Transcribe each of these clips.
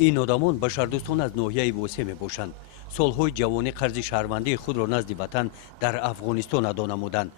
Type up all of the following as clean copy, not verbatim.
این آدمان بشردوستان از ناحیه واسه می باشند. سالهای جوانی قرض شهروندی خود را نزد وطن در افغانستان ادا نمودند.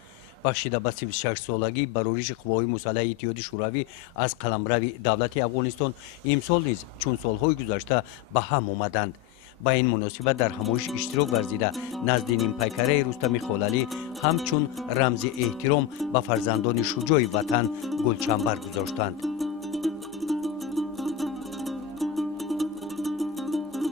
بخشیده به 36 سالگی برورش قوای مسلح اتحاد شوروی از قلمرو دولت افغانستان امسال نیز چون سالهای گذشته به هم آمدند. با این مناسبت در همایش اشتراک ورزیده نزد نیم پیکره رستم خاللی همچون رمز احترام به فرزندان شجاع وطن گلچنبر گذاشتند.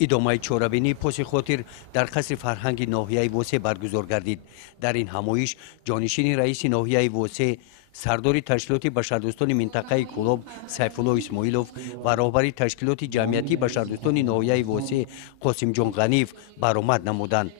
ادامه چاره‌بینی پاس خاطر در قصر فرهنگ ناحیه واسه برگزار گردید. در این همایش جانشین رئیس ناحیه واسه سردار تشکیلات بشردوستان منطقه کلاب سیفالله اسماعیلوف و راهبر تشکیلات جمعیتی بشردوستان ناحیه واسه قاسم جان غنیف برآمد نمودند.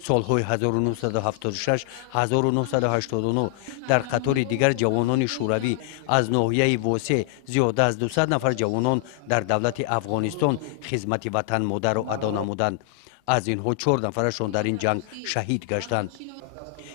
سالهای 1976 1989 در قطار دیگر جوانان شوروی از ناحیه واسه زیاده از 200 نفر جوانان در دولت افغانستان خدمت وطن مادر را ادا نمودند. از اینها 4 نفرشان در این جنگ شهید گشتند.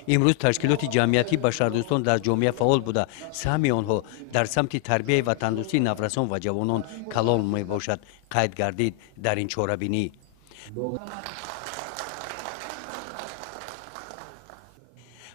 امروز تشکیلات جمعیتی بشردوستان در جامعه فعال بوده، سهم آنها در سمت تربیت وطندوستی نوجوانان و جوانان کلان می باشد. قید گردید در این چاره‌بینی.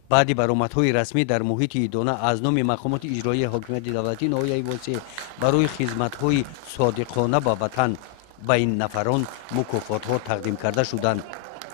بعد برآمدهای رسمی در محیط ادانه از نام مقامات اجرایی حاکمیت دولتی ناحیه واسه برای خدمت‌های صادقانه به وطن به این نفران مکافات‌ها تقدیم کرده شدند.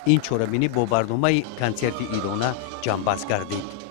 این چاره‌بینی با برنامه کنسرت ادانه جنبش گردید.